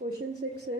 Question 6 है,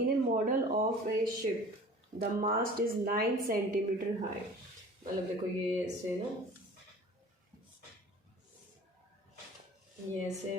in a model of a ship the mast is 9 centimetre high. मतलब देखो ये ऐसे ना, ये ऐसे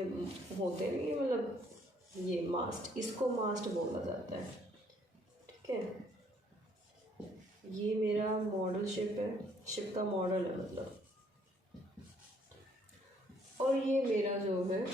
होते नहीं, मतलब ये मास्ट, इसको मास्ट बोला जाता है। ठीक है, ये मेरा मॉडल शिप है, शिप का मॉडल है मतलब, और ये मेरा जो है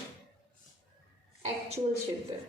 एक्चुअल शिप है,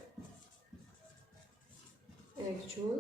एक्चुअल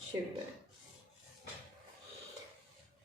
शिप है।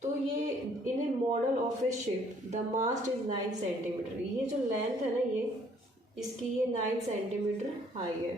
तो ये in a model of a ship the mast is 9 centimetre. ये जो लेंथ है ना, ये इसकी ये 9 सेंटीमीटर हाई है।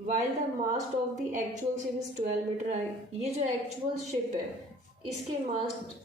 While the mast of the actual ship is 12 metre high. ये जो एक्चुअल शिप है इसके मास्ट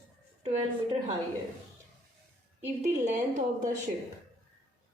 12 मीटर हाई है। If the length of the ship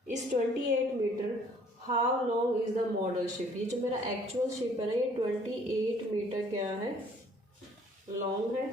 is 28 metre, how long is the model ship. ये जो मेरा actual ship है ना, ये 28 मीटर क्या है, लॉन्ग है।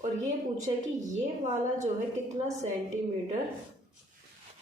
और ये पूछा कि ये वाला जो है कितना सेंटीमीटर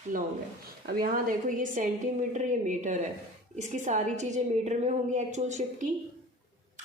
लॉन्ग है। अब यहाँ देखो, ये सेंटीमीटर, ये मीटर है, इसकी सारी चीज़ें मीटर में होंगी एक्चुअल शिप की,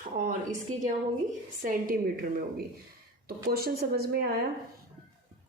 और इसकी क्या होगी, सेंटीमीटर में होगी। तो क्वेश्चन समझ में आया।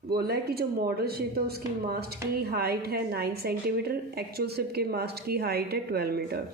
बोला है कि जो मॉडल शिप है उसकी मास्ट की हाइट है 9 सेंटीमीटर, एक्चुअल शिप के मास्ट की हाइट है 12 मीटर।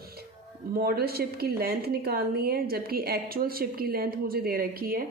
मॉडल शिप की लेंथ निकालनी है, जबकि एक्चुअल शिप की लेंथ मुझे दे रखी है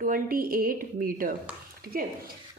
28 मीटर। ठीक है,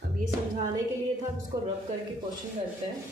अब ये समझाने के लिए था, इसको रब करके क्वेश्चन करते हैं।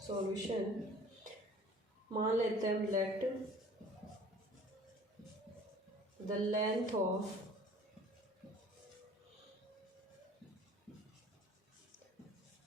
सॉल्यूशन, मान लेते हैं let the length of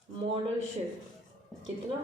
model ship कितना,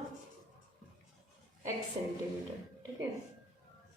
x सेंटीमीटर। ठीक है,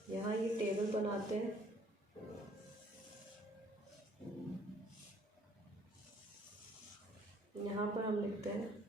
यहाँ ये टेबल बनाते हैं। यहाँ पर हम लिखते हैं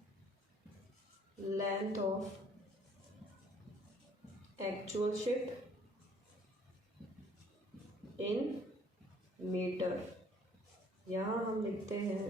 length of actual ship in metre. यहाँ हम लिखते हैं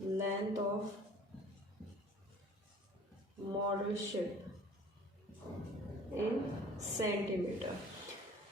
length of model ship in centimetre.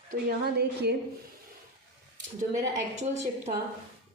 तो यहाँ देखिए, जो मेरा एक्चुअल शिप था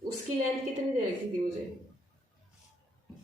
उसकी लेंथ कितनी दे रखी थी मुझे,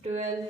12,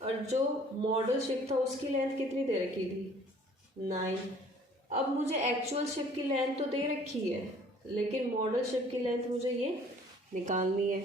और जो मॉडल शिप था उसकी लेंथ कितनी दे रखी थी, 9। अब मुझे एक्चुअल शिप की लेंथ तो दे रखी है, लेकिन मॉडल शिप की लेंथ मुझे ये निकालनी है।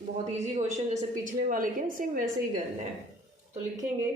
बहुत इजी क्वेश्चन, जैसे पिछले वाले के सेम वैसे ही करना है। तो लिखेंगे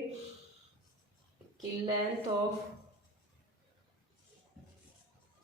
कि length of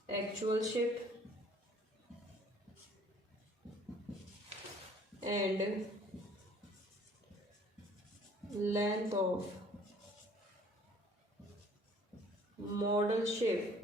actual ship and length of model ship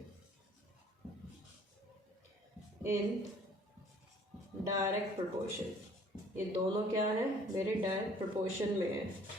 in direct proportion. ये दोनों क्या है, मेरे डायरेक्ट प्रोपोर्शन में है,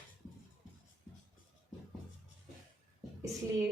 इसलिए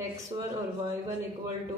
x1 और y1 equal to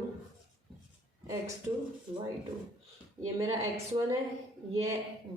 x2 y2। ये मेरा x1 है, ये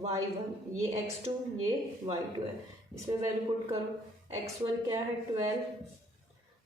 y1, ये x2, ये y2 है। इसमें वैल्यू पुट करो, x1 क्या है 12,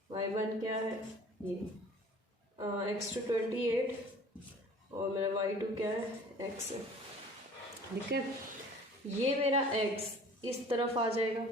y1 क्या है ये x2 28, और मेरा y2 क्या है x है। ठीक है, ये मेरा x इस तरफ आ जाएगा,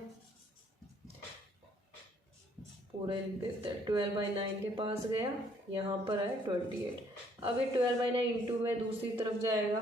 पूरा लिख देते हैं, 12/9 के पास गया, यहाँ पर है 28। अब ये 12/9 इंटू में दूसरी तरफ जाएगा,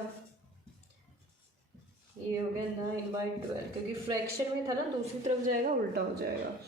ये हो गया 9/12, क्योंकि फ्रैक्शन में था ना, दूसरी तरफ जाएगा, उल्टा हो जाएगा।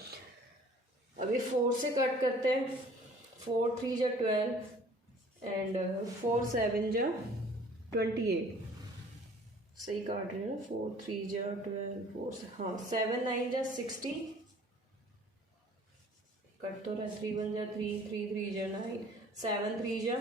अभी 4 से कट करते हैं, 4 3 जा 12 एंड 4 7 जा 28। सही काट रहे हैं ना, 4 3 जा 12, 4 से, हाँ 7 9 जा 60, कट तो रहा, 3 1 जा 3, 3 3 जा 9, 7 3 जा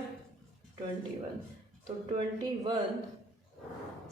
21। तो 21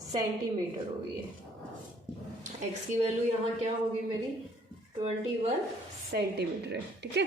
सेंटीमीटर होगी ये। एक्स की वैल्यू यहाँ क्या होगी मेरी, 21 सेंटीमीटर है। ठीक है,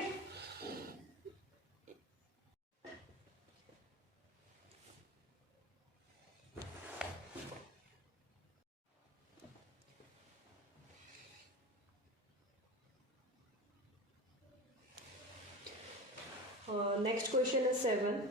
नेक्स्ट क्वेश्चन है 7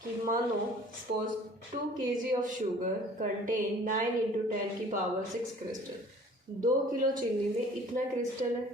कि मानो suppose 2 kg of sugar contain 9 into 10 की पावर 6 क्रिस्टल। 2 किलो चीनी में इतना क्रिस्टल है।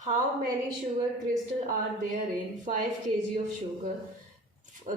How many sugar crystal are there in 5 kg of sugar.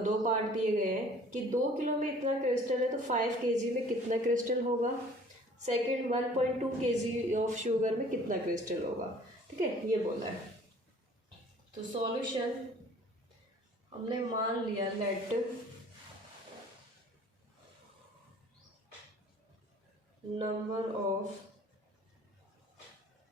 दो पार्ट दिए गए हैं कि 2 किलो में इतना क्रिस्टल है तो 5 kg में कितना क्रिस्टल होगा। सेकेंड 1.2 kg ऑफ शुगर में कितना क्रिस्टल होगा। ठीक है, ये बोला है। तो सॉल्यूशन हमने मान लिया let number of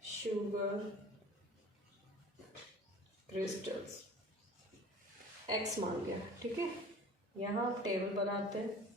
sugar crystals x मान गया। ठीक है, यहाँ आप टेबल बनाते हैं।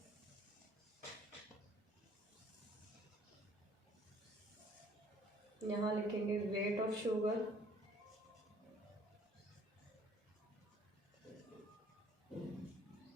यहाँ लिखेंगे weight of sugar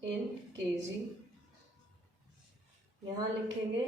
in KG. यहाँ लिखेंगे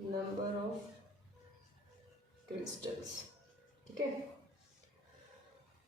नंबर ऑफ क्रिस्टल्स। ठीक है,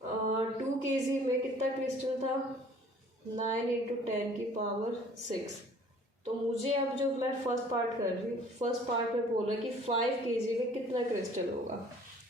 2 kg में कितना क्रिस्टल था 9 इंटू 10 की पावर 6। तो मुझे अब जो मैं फर्स्ट पार्ट कर रही हूँ, फर्स्ट पार्ट में बोल रहा है कि 5 kg में कितना क्रिस्टल होगा,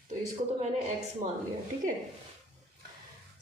तो इसको तो मैंने x मान लिया। ठीक है,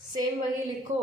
सेम वही लिखो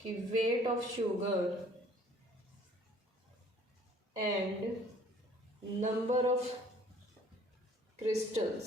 कि weight of sugar and number of crystals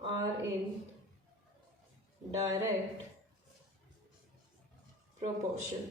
are in direct proportion।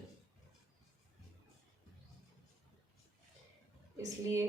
इसलिए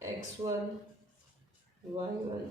x1 y1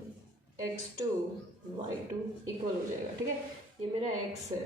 x2 y2 equal हो जाएगा। ठीक है, ये मेरा x है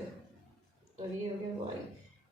और ये हो गया y,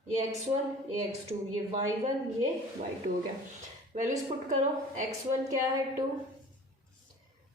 ये x1 ये x2 ये y1 ये y2 हो गया। वैल्यूज पुट करो। x1 क्या है 2,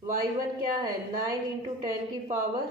y1 क्या है 9 इंटू 10 की पावर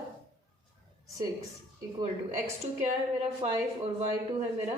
6 इक्वल टू x2 क्या है मेरा 5 और y2 है मेरा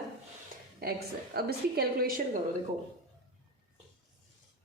x है। अब इसकी कैलकुलेशन करो। देखो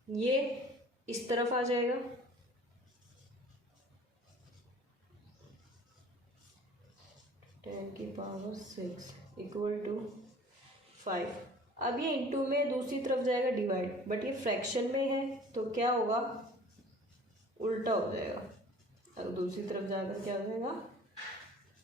ये इस तरफ आ जाएगा, टेन की पावर 6 इक्वल टू 5। अब ये इंटू में दूसरी तरफ जाएगा डिवाइड, बट ये फ्रैक्शन में है तो क्या होगा उल्टा हो जाएगा। अब दूसरी तरफ जाकर क्या हो जाएगा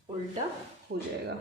उल्टा हो जाएगा।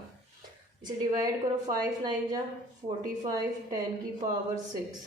इसे डिवाइड करो 5 9 जा 45 10 की पावर 6।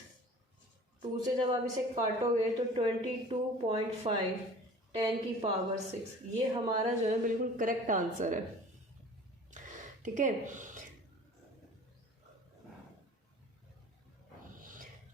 2 से जब आप इसे काटोगे तो 22.5 10 की पावर 6। ये हमारा जो है बिल्कुल करेक्ट आंसर है। ठीक है,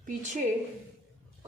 पीछे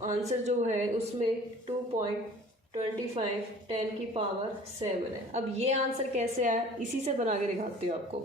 आंसर जो है उसमें 2.25 10 की पावर 7 है। अब ये आंसर कैसे आया इसी से बना के दिखाती हूँ आपको।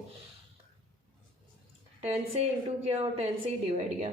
10 से इंटू किया और 10 से ही डिवाइड किया।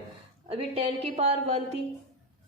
अभी 10 की पावर 1 थी,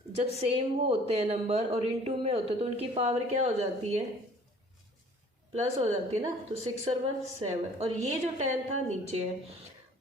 जब सेम वो होते हैं नंबर और इंटू में होते हैं तो उनकी पावर क्या हो जाती है प्लस हो जाती है ना। तो 6 और 1 7 और ये जो 10 था नीचे है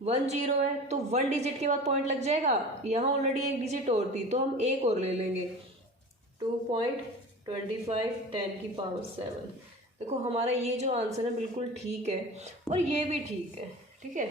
1 0 है तो 1 डिजिट के बाद पॉइंट लग जाएगा। यहाँ ऑलरेडी एक डिजिट और थी तो हम एक और ले लेंगे 2.25 10 की पावर 7। देखो हमारा ये जो आंसर है बिल्कुल ठीक है और ये भी ठीक है। ठीक है,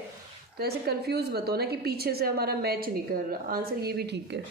तो ऐसे कंफ्यूज मत हो ना कि पीछे से हमारा मैच नहीं कर रहा, आंसर ये भी ठीक है।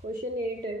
क्वेश्चन 8 है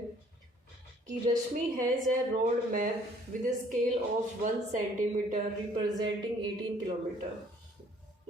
कि Rashmi has a road map with a scale of 1 centimetre representing 18 kilometre.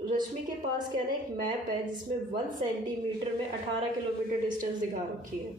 Rashmi के पास क्या ना एक मैप है जिसमें 1 सेंटीमीटर में 18 किलोमीटर डिस्टेंस दिखा रखी है।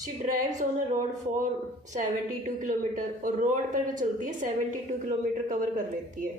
She drives on a road for 72 kilometre और रोड पर वो चलती है 72 किलोमीटर कवर कर लेती है।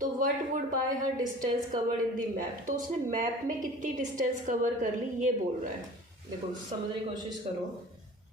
तो what would buy her distance covered in the map. तो उसने मैप में कितनी डिस्टेंस कवर कर ली ये बोल रहा है। देखो समझने की कोशिश करो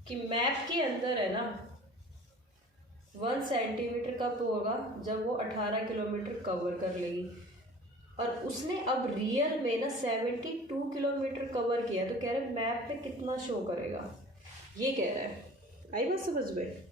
कि मैप के अंदर है ना 1 सेंटीमीटर कब होगा जब वो 18 किलोमीटर कवर कर लेगी और उसने अब रियल में ना 72 किलोमीटर कवर किया। तो कह रहे हैं मैप पे कितना शो करेगा ये कह रहा है। आई बात समझ में,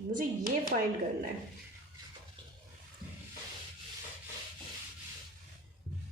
मुझे ये फाइंड करना है।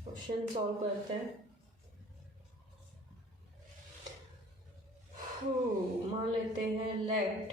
क्वेश्चन सॉल्व करते हैं। मान लेते हैं लेट,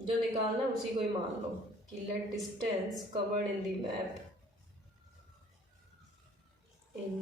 जो निकालना है उसी को ही मान लो कि let distance covered in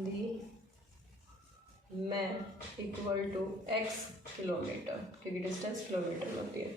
the map equal to x kilometre, क्योंकि डिस्टेंस किलोमीटर में होती है।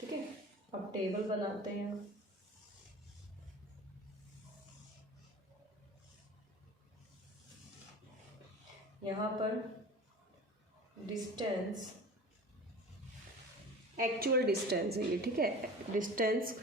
ठीक है, अब टेबल बनाते हैं। यहाँ पर डिस्टेंस एक्चुअल डिस्टेंस है ये। ठीक है, डिस्टेंस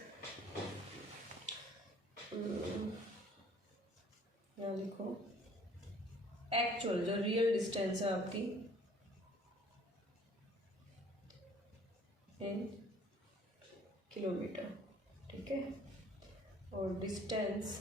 यहाँ लिखो एक्चुअल, जो रियल डिस्टेंस है आपकी इन किलोमीटर। ठीक है, और distance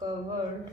covered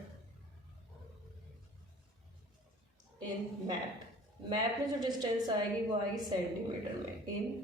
in map. Map में जो डिस्टेंस आएगी वो आएगी सेंटीमीटर में, इन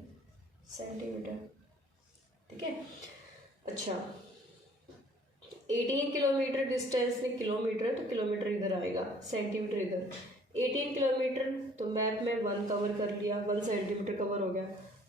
सेंटीमीटर। ठीक है, अच्छा 18 किलोमीटर डिस्टेंस में किलोमीटर, तो किलोमीटर इधर आएगा, सेंटीमीटर इधर। 18 किलोमीटर तो मैप में 1 कवर कर लिया, 1 सेंटीमीटर कवर हो गया।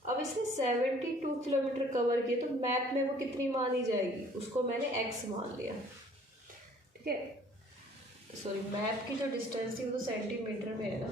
अब इसने 72 किलोमीटर कवर किए, तो मैप में वो कितनी मानी जाएगी, उसको मैंने x मान लिया। ठीक है, सॉरी, मैप की जो डिस्टेंस थी वो तो सेंटीमीटर में है ना।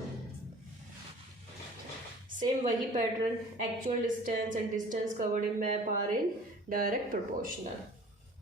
सेम वही pattern, actual distance and distance covered in map are in direct proportional.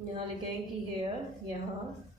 यहाँ लिखेंगे कि हेयर, यहाँ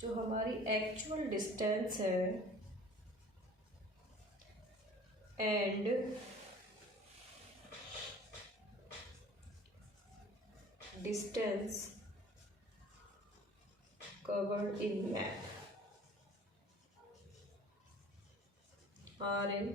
जो हमारी एक्चुअल डिस्टेंस है and distance covered in map are in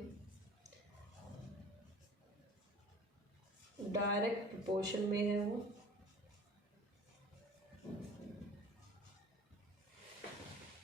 direct proportion में है वो।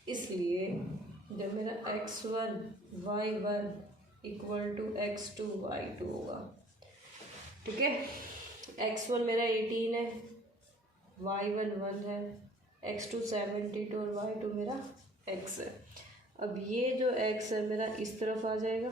इसलिए जब मेरा x1 y1 equal to x2 y2 होगा। ठीक है, x1 मेरा 18 है, y1 1 है, x2 72 और y2 मेरा x है। अब ये जो x है मेरा इस तरफ आ जाएगा।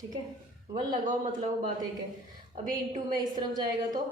ठीक है, 1 लगाओ मतलब बात एक है। अब ये इंटू में इस तरफ जाएगा तो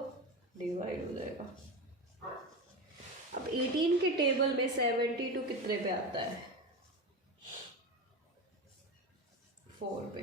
डिवाइड हो जाएगा। अब 18 के टेबल में 72 कितने पे आता है, 4 पे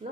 ना।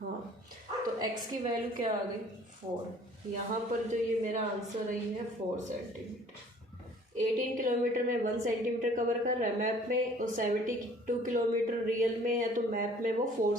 हाँ, तो x की वैल्यू क्या आ गई, 4। यहाँ पर जो ये मेरा आंसर है ये है 4 सेंटीमीटर। 18 किलोमीटर में 1 सेंटीमीटर कवर कर रहा है मैप में, और 72 किलोमीटर रियल में है, तो मैप में वो 4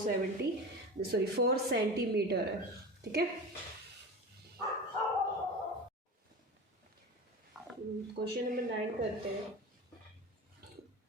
सेंटीमीटर है। ठीक है, क्वेश्चन नंबर 9 करते हैं।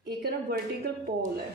एक ना वर्टिकल पोल है,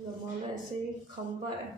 मान लो ऐसे ही खंबा है,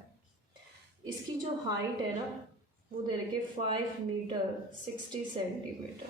इसकी जो हाइट है ना वो दे रखी है 5 मीटर 60 सेंटीमीटर,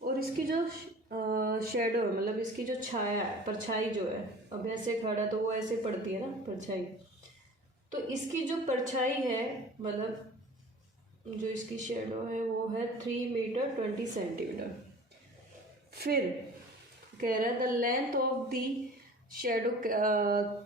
और इसकी जो शेडो है, मतलब इसकी जो छाया है, परछाई जो है, अब ऐसे खड़ा तो वो ऐसे पड़ती है ना परछाई, तो इसकी जो परछाई है, मतलब जो इसकी शेडो है वो है 3 मीटर 20 सेंटीमीटर। फिर कह रहा है the length of the shadow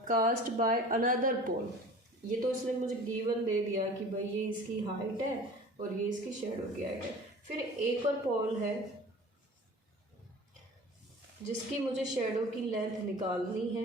cast by another pole. ये तो इसने मुझे गिवन दे दिया कि भाई ये इसकी हाइट है और ये इसकी शेडो की हाइट है। फिर एक और पोल है जिसकी मुझे शेडो की लेंथ निकालनी है,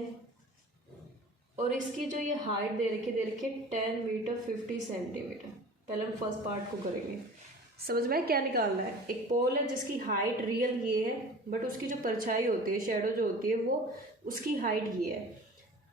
और इसकी जो ये हाइट दे रखी है 10 मीटर 50 सेंटीमीटर। पहले हम फर्स्ट पार्ट को करेंगे, समझ में क्या निकालना है। एक पोल है जिसकी हाइट रियल ये है, बट उसकी जो परछाई होती है, शेडो जो होती है, वो उसकी हाइट ये है।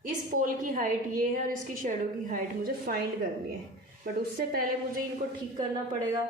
इस पोल की हाइट ये है और इसकी शेडो की हाइट मुझे फाइंड करनी है, बट उससे पहले मुझे इनको ठीक करना पड़ेगा।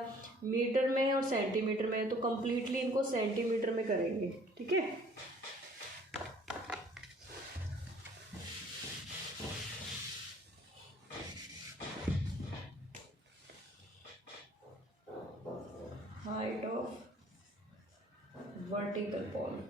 मीटर में है और सेंटीमीटर में है, तो कम्प्लीटली इनको सेंटीमीटर में करेंगे। ठीक है, हाइट ऑफ वर्टिकल पोल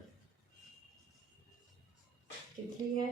कितनी है,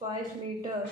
5 मीटर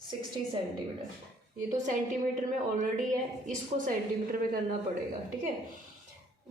60 सेंटीमीटर। ये तो सेंटीमीटर में ऑलरेडी है, इसको सेंटीमीटर में करना पड़ेगा। ठीक है,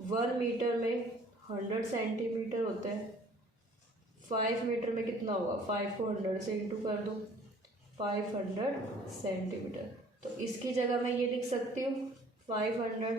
1 मीटर में 100 सेंटीमीटर होता है, 5 मीटर में कितना होगा, 5 को 100 से इंटू कर दो, 500 सेंटीमीटर। तो इसकी जगह मैं ये लिख सकती हूँ 500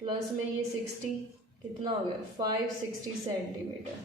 प्लस में ये 60, कितना हो गया 560 सेंटीमीटर।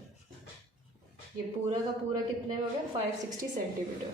ये पूरा का पूरा कितने में हो गया 560 सेंटीमीटर।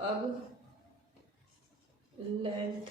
अब लेंथ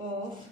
ऑफ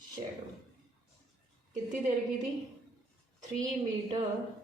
शेडो कितनी देर की थी, 3 मीटर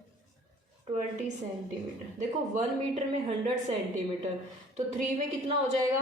20 सेंटीमीटर। देखो 1 मीटर में 100 सेंटीमीटर, तो 3 में कितना हो जाएगा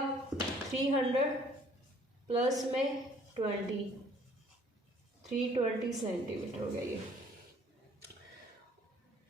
300 प्लस में 20, 320 सेंटीमीटर हो गया ये।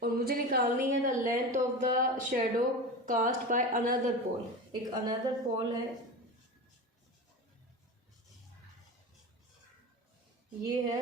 और मुझे निकालनी है the length of the shadow cast by another pole. एक अनदर पोल है, ये है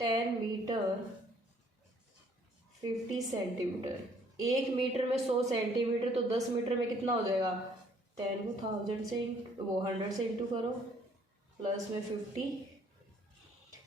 10 मीटर 50 सेंटीमीटर। 1 मीटर में 100 सेंटीमीटर, तो 10 मीटर में कितना हो जाएगा 10 को 1000 से वो 100 से इंटू करो, प्लस में 50,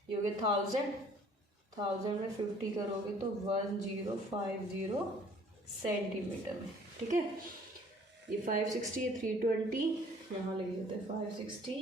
ये हो गया 1000 में 50 करोगे तो 1050 सेंटीमीटर में। ठीक है, ये 560 है, 320 यहाँ लगे होते हैं, 560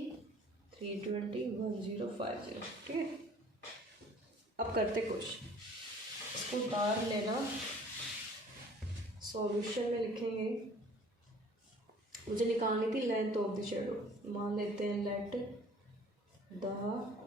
320 1050। ठीक है, अब करते कुछ, इसको उतार लेना, सॉल्यूशन में लिखेंगे। मुझे निकालनी थी लेंथ ऑफ द शेडो। मान लेते हैं let the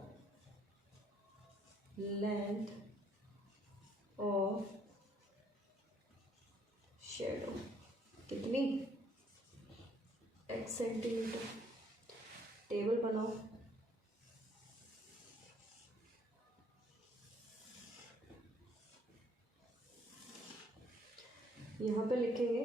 length of shadow कितनी, x सेंटीमीटर। टेबल बनाओ, यहाँ पे लिखेंगे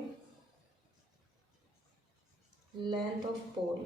length of pole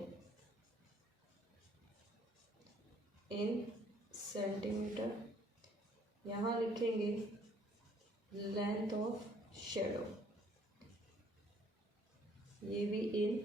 in centimetre, यहाँ लिखेंगे लेंथ ऑफ शेडो, ये भी इन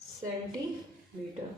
सेंटीमीटर।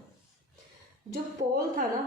जो पोल था ना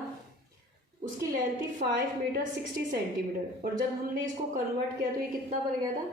उसकी लेंथ थी 5 मीटर 60 सेंटीमीटर, और जब हमने इसको कन्वर्ट किया तो ये कितना बन गया था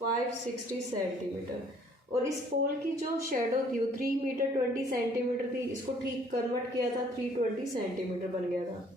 560 सेंटीमीटर। और इस पोल की जो शेडो थी वो 3 मीटर 20 सेंटीमीटर थी, इसको ठीक कन्वर्ट किया था 320 सेंटीमीटर बन गया था।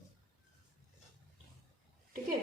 ठीक है,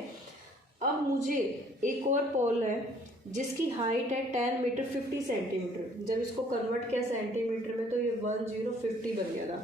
अब मुझे एक और पोल है जिसकी हाइट है 10 मीटर 50 सेंटीमीटर। जब इसको कन्वर्ट किया सेंटीमीटर में तो ये 1050 बन गया था।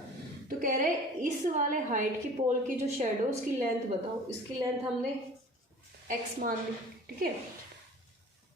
तो कह रहे इस वाले हाइट की पोल की जो शेडो उसकी लेंथ बताओ। इसकी लेंथ हमने x मान ली। ठीक है,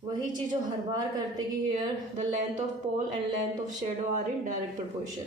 वही चीज़ जो हर बार करते कि here the length of pole and length of shadow are in direct proportion.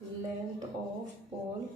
Length of pole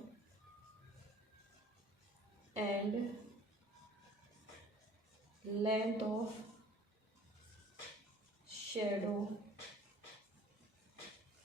and length of shadow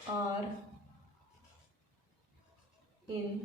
are in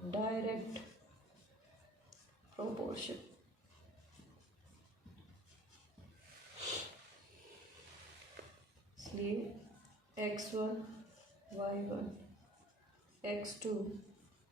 direct proportion. इसलिए x1 y1 x2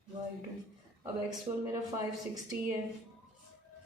y2। अब x1 मेरा 560 है,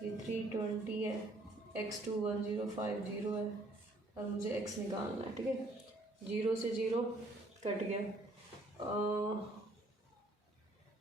ये 320 है, x2 1050 है, और मुझे x निकालना है। ठीक है, 0 से 0 कट गया,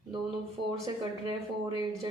दोनों 4 से कट रहे हैं, 4 8 जा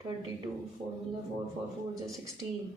32, 4 1 4 4 4 जा 16,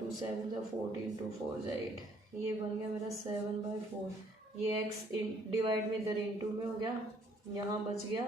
2 7 जा 14, 2 4 जा 8। ये बन गया मेरा 7/4। ये x डिवाइड में इधर इंटू में हो गया, यहाँ बच गया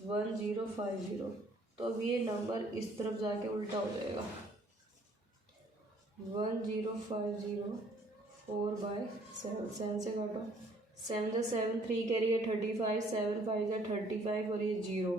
1050। तो अब ये नंबर इस तरफ जाके उल्टा हो जाएगा, 1050 4/7। 7 से काटो, 7 जा 7, 3 कैरी है 35, 7 5 जा 35, और ये 0,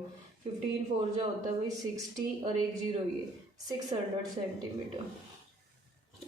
15 4 जा होता है भाई 60, और एक 0 ये 600 सेंटीमीटर।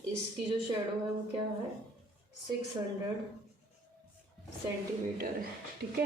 इसकी जो शेडो है वो क्या है 600 सेंटीमीटर है। ठीक है,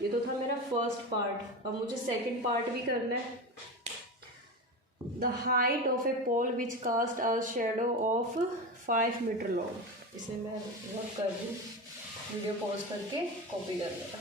ये तो था मेरा फर्स्ट पार्ट। अब मुझे सेकंड पार्ट भी करना है। The height of a pole which cast a shadow of 5 metre long. इसे मैं वर्क कर दूँ, वीडियो पॉज करके कॉपी कर लेगा।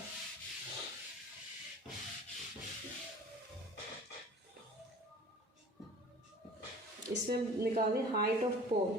इसमें निकालनी हाइट ऑफ पोल,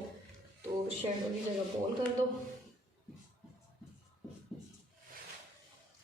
तो शेडो की जगह पोल कर दो।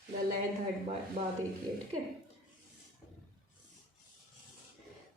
द लेंथ हाइट बात एक ही है, ठीक है।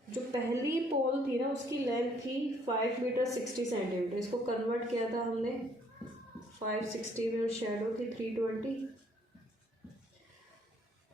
जो पहली पोल थी ना उसकी लेंथ थी 5 मीटर 60 सेंटीमीटर, इसको कन्वर्ट किया था हमने 560 में, और शेडो की 320।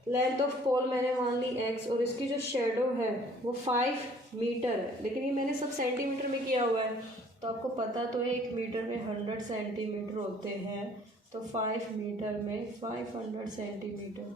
लेंथ ऑफ पोल मैंने मान ली x, और इसकी जो शेडो है वो 5 मीटर है, लेकिन ये मैंने सब सेंटीमीटर में किया हुआ है। तो आपको पता तो है 1 मीटर में 100 सेंटीमीटर होते हैं, तो 5 मीटर में 500 सेंटीमीटर,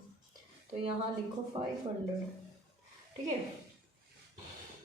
तो यहाँ लिखो 500, ठीक है।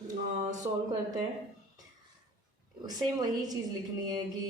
सॉल्व करते हैं। सेम वही चीज़ लिखनी है कि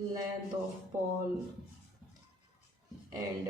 length of pole and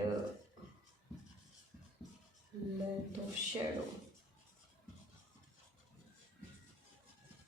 length of shadow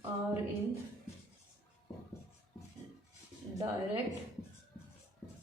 are in direct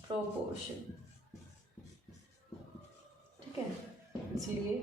proportion, ठीक है। इसलिए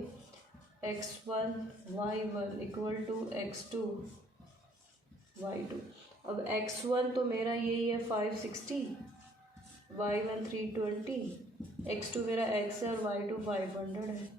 x1 y1 equal to x2 y2। अब x1 तो मेरा यही है 560, y1 320, x2 मेरा x है और y2 500 है।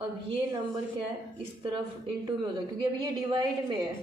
अब ये नंबर क्या है, इस तरफ इंटू में हो जाए, क्योंकि अब ये डिवाइड में है।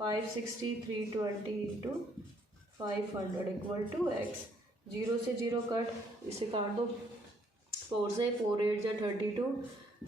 560 320 इंटू 500 इक्वल टू x। 0 से 0 कट, इसे काट दो। 4 से 4 8 जा 32,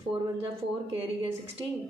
4 1 जा 4, कैरी है 16,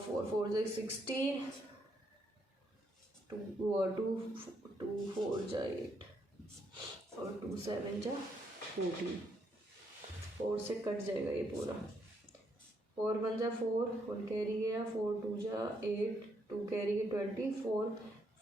4 4 जा 16, 2 4 जा 8 और 2 7 जा 14। 4 से कट जाएगा ये पूरा। 4 1 जा 4, 1 कैरी गया, 4 2 जा 8, 2 कैरी है 20, 4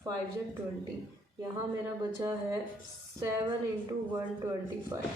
5 जा 20। यहाँ मेरा बचा है 7 इंटू 125।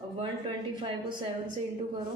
अब 125 को 7 से इंटू करो,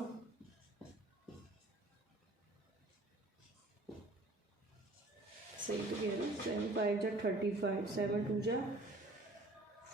सही तो किया ना। 7 5 जा 35, 7 2 जा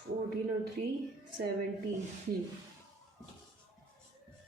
14 और 3 17,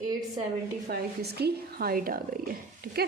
875 इसकी हाइट आ गई है, ठीक है।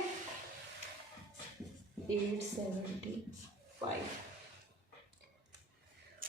875,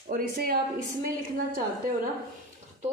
और इसे आप इसमें लिखना चाहते हो ना, तो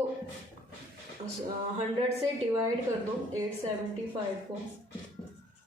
100 से डिवाइड कर दो 875 को।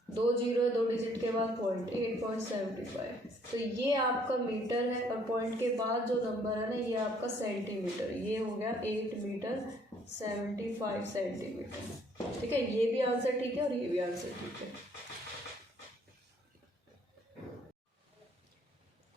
2 जीरो 2 डिजिट के बाद पॉइंट, 8.75। तो ये आपका मीटर है, और पॉइंट के बाद जो नंबर है ना ये आपका सेंटीमीटर। ये हो गया 8 मीटर 75 सेंटीमीटर, ठीक है। ये भी आंसर ठीक है और ये भी आंसर ठीक है।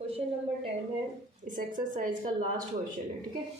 क्वेश्चन नंबर 10 है, इस एक्सरसाइज का लास्ट क्वेश्चन है, ठीक है।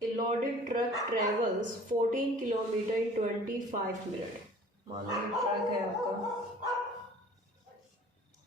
A loaded truck travels 14 kilometre in 25 minute. मान लो ट्रक है आपका,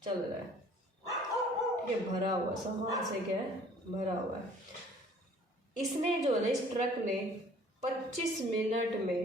चल रहा है, ठीक है, भरा हुआ सामान से, क्या है, भरा हुआ है। इसने जो है इस ट्रक ने 25 मिनट में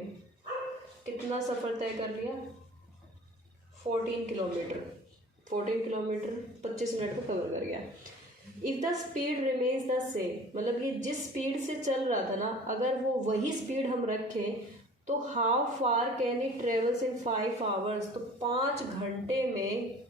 कितना सफ़र तय कर लिया, 14 किलोमीटर। 14 किलोमीटर 25 मिनट को कवर कर गया। If the speed remains the same, मतलब ये जिस स्पीड से चल रहा था ना, अगर वो वही स्पीड हम रखें तो how far can it travels in 5 hours, तो 5 घंटे में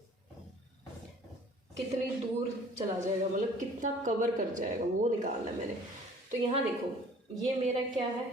कितनी दूर चला जाएगा, मतलब कितना कवर कर जाएगा, वो निकालना है मैंने। तो यहाँ देखो, ये मेरा क्या है,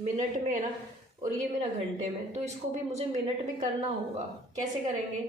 मिनट में है ना, और ये मेरा घंटे में, तो इसको भी मुझे मिनट में करना होगा। कैसे करेंगे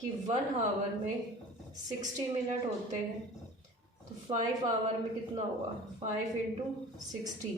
कि 1 आवर में 60 मिनट होते हैं, तो 5 आवर में कितना होगा, 5 इंटू 60,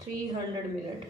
300 मिनट,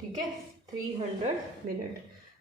ठीक है, 300 मिनट।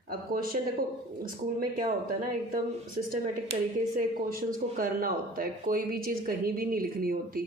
अब क्वेश्चन देखो, स्कूल में क्या होता है ना, एकदम सिस्टमेटिक तरीके से क्वेश्चंस को करना होता है, कोई भी चीज़ कहीं भी नहीं लिखनी होती।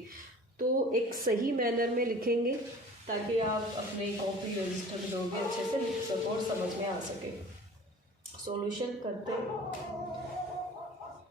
तो एक सही मैनर में लिखेंगे ताकि आप अपने कॉपी रजिस्टर जो भी अच्छे से लिख सको और समझ में आ सके। सॉल्यूशन करते हैं।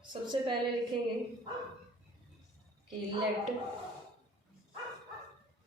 सबसे पहले लिखेंगे कि लेट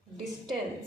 डिस्टेंस,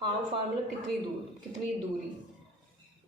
हाउ फार मतलब कितनी दूर, कितनी दूरी,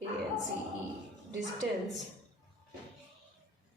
ANCE, distance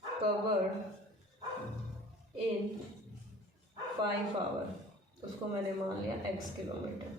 covered in 5 hour, उसको मैंने मान लिया x किलोमीटर,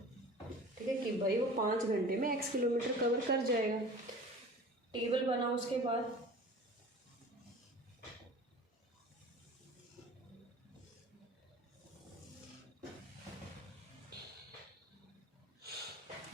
ठीक है, कि भाई वो 5 घंटे में x किलोमीटर कवर कर जाएगा। टेबल बना उसके बाद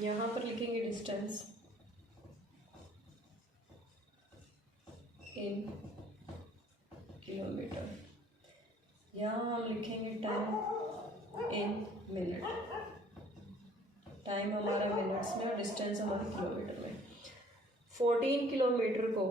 यहाँ पर लिखेंगे डिस्टेंस इन किलोमीटर, यहाँ हम लिखेंगे टाइम इन मिनट, टाइम हमारा मिनट्स में और डिस्टेंस हमारे किलोमीटर में। 14 किलोमीटर को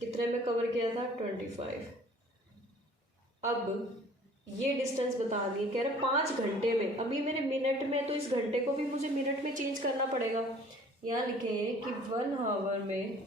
कितने में कवर किया था? 25। अब ये डिस्टेंस बता दिए, कह रहे 5 घंटे में। अब ये मेरे मिनट में, तो इस घंटे को भी मुझे मिनट में चेंज करना पड़ेगा। यहाँ लिखेंगे कि 1 आवर में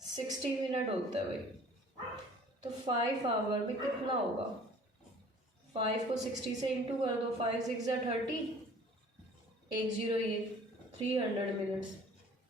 60 मिनट होता है भाई, तो 5 आवर में कितना होगा? 5 को 60 से इंटू कर दो, 5 6 30, 1 0 ये 300 मिनट्स।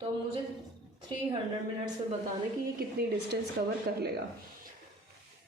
तो मुझे 300 मिनट्स में बताना कि ये कितनी डिस्टेंस कवर कर लेगा।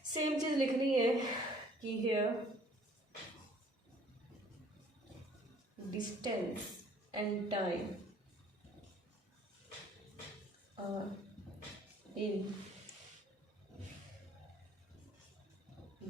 सेम चीज़ लिखनी है कि here distance and time in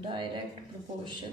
direct proportion,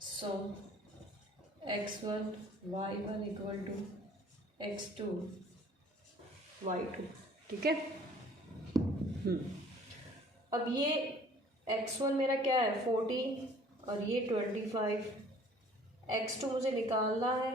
so x1 y1 equal to x2 y2। ठीक है। अब ये x1 मेरा क्या है? 40 और ये 25, x2 मुझे निकालना है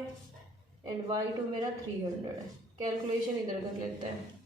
एंड y2 मेरा 300 है। कैलकुलेशन इधर कर लेते हैं।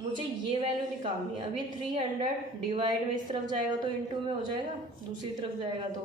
मुझे ये वैल्यू निकालनी है। अब ये 300 डिवाइड में इस तरफ जाएगा तो इनटू में हो जाएगा, दूसरी तरफ जाएगा तो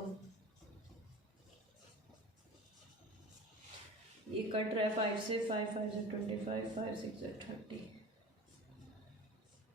ये कट रहा है 5 से, 5 5 से 25, 5 6 से 30,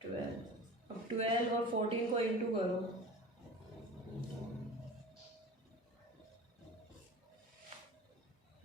12। अब 12 और 14 को इंटू करो,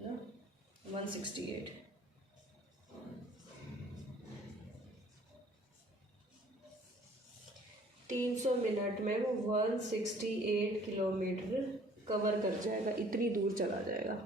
ना 168। तीन 300 मिनट में वो 168 किलोमीटर कवर कर जाएगा, इतनी दूर चला जाएगा।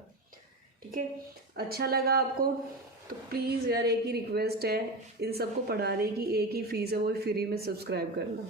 ठीक है। अच्छा लगा आपको तो प्लीज़ यार एक ही रिक्वेस्ट है, इन सबको पढ़ाने की एक ही फ़ीस है, वो फ्री में सब्सक्राइब करना।